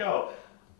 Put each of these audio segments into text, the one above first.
Go.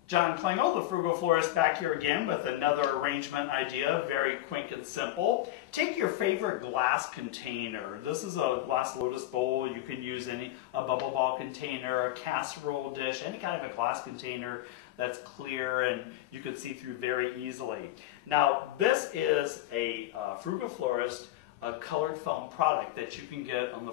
John Klingel, the Frugal Florist, back here again with another arrangement idea, very quick and simple. Take your favorite glass container. This is a glass lotus bowl. You can use a bubble ball container, a casserole dish, any kind of a glass container that's clear and you can see through very easily. Now, this is a Frugal Florist, a colored foam product that you can get on the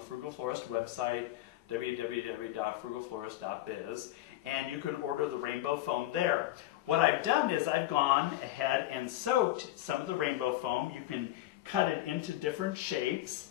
Frugal Florist website, www.frugalflorist.biz, and you can order the rainbow foam there. What I've done is I've gone ahead and soaked some of the rainbow foam. You can cut it into different shapes,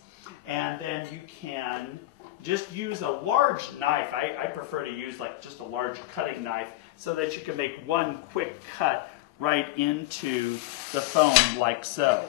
and then you can just use a large knife. I prefer to use like just a large cutting knife so that you can make one quick cut right into the foam like so.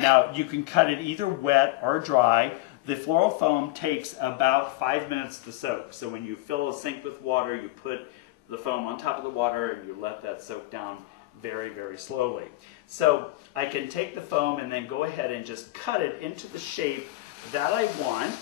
Now you can cut it either wet or dry. The floral foam takes about 5 minutes to soak. So when you fill a sink with water, you put the foam on top of the water and you let that soak down very, very slowly. So I can take the foam and then go ahead and just cut it into the shape that I want,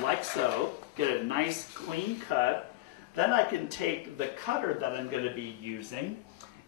like so. Get a nice clean cut. Then I can take the cutter that I'm going to be using,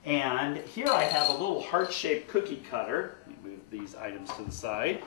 and here I have a little heart-shaped cookie cutter. Let me move these items to the side.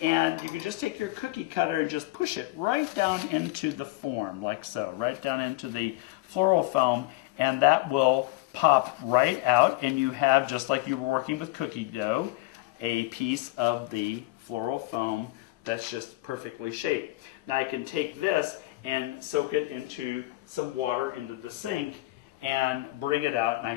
And you can just take your cookie cutter and just push it right down into the form, like so, right down into the floral foam, and that will pop right out, and you have, just like you were working with cookie dough, a piece of the floral foam that's just perfectly shaped. Now I can take this and soak it into some water into the sink and bring it out, and I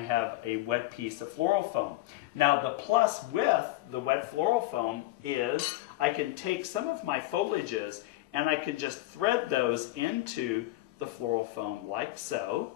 have a wet piece of floral foam. Now the plus with the wet floral foam is I can take some of my foliages and I can just thread those into the floral foam like so,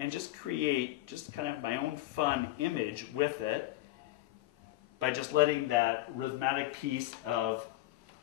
and just create just kind of my own fun image with it by just letting that rhythmic piece of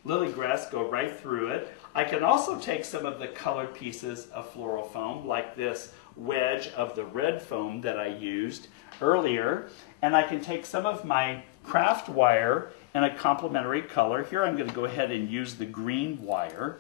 lily grass go right through it. I can also take some of the colored pieces of floral foam, like this wedge of the red foam that I used earlier, and I can take some of my craft wire in a complementary color. Here I'm going to go ahead and use the green wire,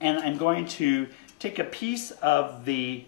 and I'm going to take a piece of the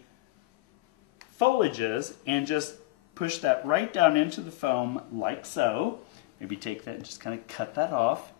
foliages and just push that right down into the foam like so. Maybe take that and just kind of cut that off,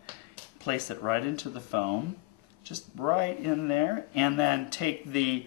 place it right into the foam, just right in there, and then take the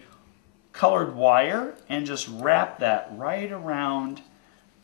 colored wire and just wrap that right around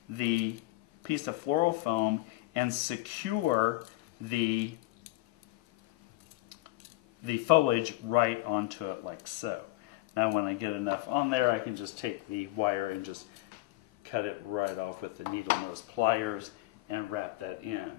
the piece of floral foam and secure the foliage right onto it like so. Now when I get enough on there, I can just take the wire and just cut it right off with the needle nose pliers and wrap that in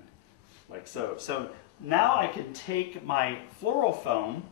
like so. So now I can take my floral foam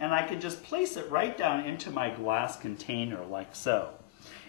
and I can just place it right down into my glass container like so.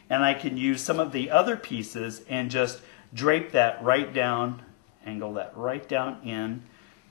And I can use some of the other pieces and just drape that right down, angle that right down in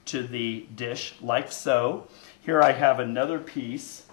to the dish like so. Here I have another piece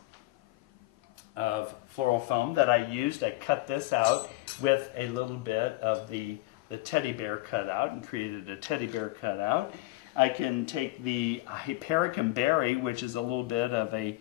of floral foam that I used. I cut this out with a little bit of the teddy bear cutout and created a teddy bear cutout. I can take the Hypericum berry, which is a little bit of a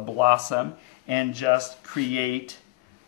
blossom, and just create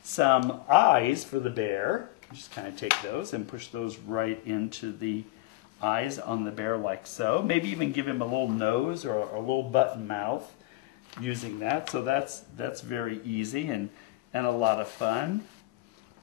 some eyes for the bear. Just kind of take those and push those right into the eyes on the bear like so. Maybe even give him a little nose or a little button mouth using that. So that's very easy and a lot of fun.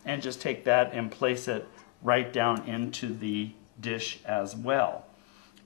And just take that and place it right down into the dish as well.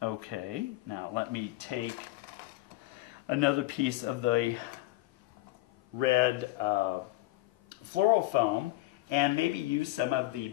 Okay, now let me take another piece of the red floral foam and maybe use some of the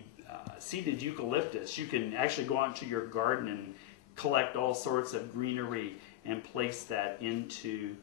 seeded eucalyptus. You can actually go out to your garden and collect all sorts of greenery and place that into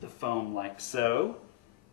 the foam like so.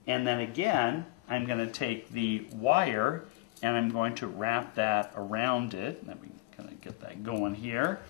And then again, I'm going to take the wire and I'm going to wrap that around it. Let me kind of get that going here.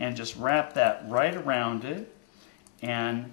And just wrap that right around it. And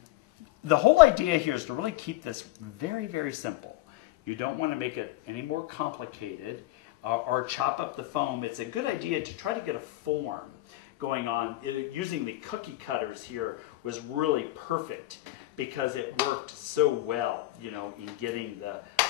the whole idea here is to really keep this very, very simple. You don't want to make it any more complicated or chop up the foam. It's a good idea to try to get a form going on. Using the cookie cutters here was really perfect because it worked so well, you know, in getting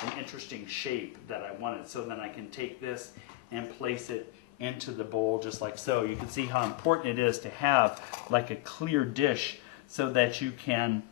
an interesting shape that I wanted. So then I can take this and place it into the bowl just like so. You can see how important it is to have like a clear dish so that you can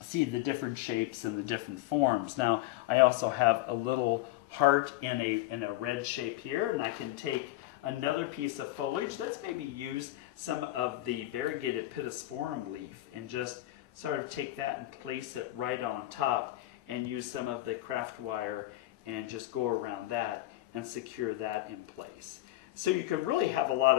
see the different shapes and the different forms. Now I also have a little heart in a red shape here, and I can take another piece of foliage. Let's maybe use some of the variegated pittosporum leaf and just sort of take that and place it right on top, and use some of the craft wire and just go around that and secure that in place. So you can really have a lot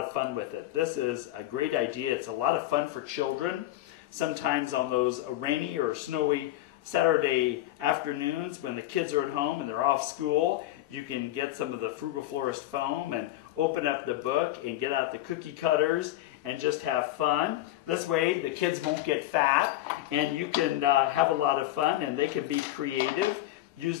of fun with it. This is a great idea. It's a lot of fun for children. Sometimes on those rainy or snowy Saturday afternoons when the kids are at home and they're off school, you can get some of the Frugal Florist foam and open up the book and get out the cookie cutters and just have fun. This way the kids won't get fat, and you can have a lot of fun, and they can be creative, use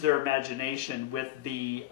their imagination with the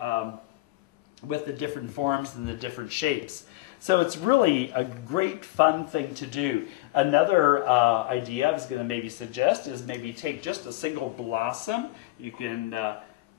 different forms and the different shapes. So it's really a great fun thing to do. Another idea I was going to maybe suggest is maybe take just a single blossom. You can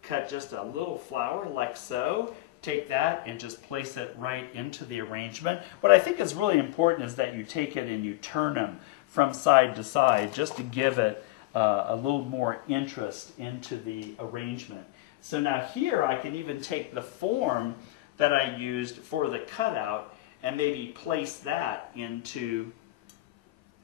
cut just a little flower like so. Take that and just place it right into the arrangement. What I think is really important is that you take it and you turn them from side to side just to give it a little more interest into the arrangement. So now here I can even take the form that I used for the cutout and maybe place that into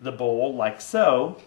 the bowl like so,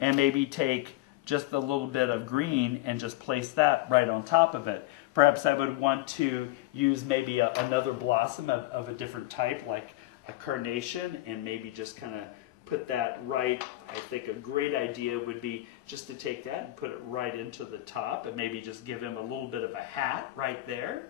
and maybe take just a little bit of green and just place that right on top of it. Perhaps I would want to use maybe another blossom of a different type, like a carnation, and maybe just kind of put that right. I think a great idea would be just to take that and put it right into the top, and maybe just give him a little bit of a hat right there,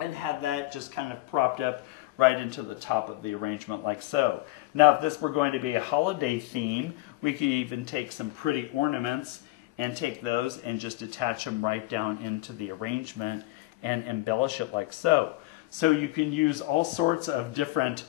and have that just kind of propped up right into the top of the arrangement like so. Now if this were going to be a holiday theme, we could even take some pretty ornaments and take those and just attach them right down into the arrangement and embellish it like so. So you can use all sorts of different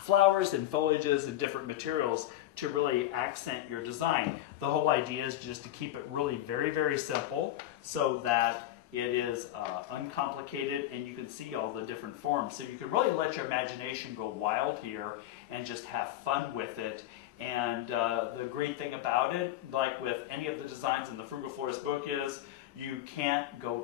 flowers and foliages and different materials to really accent your design. The whole idea is just to keep it really very, very simple so that it is uncomplicated and you can see all the different forms. So you can really let your imagination go wild here and just have fun with it. And the great thing about it, like with any of the designs in the Frugal Florist book, is you can't go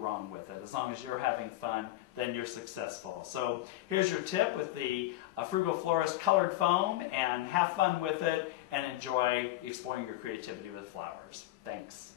wrong with it. As long as you're having fun, then you're successful. So here's your tip with the Frugal Florist colored foam, and have fun with it and enjoy exploring your creativity with flowers. Thanks.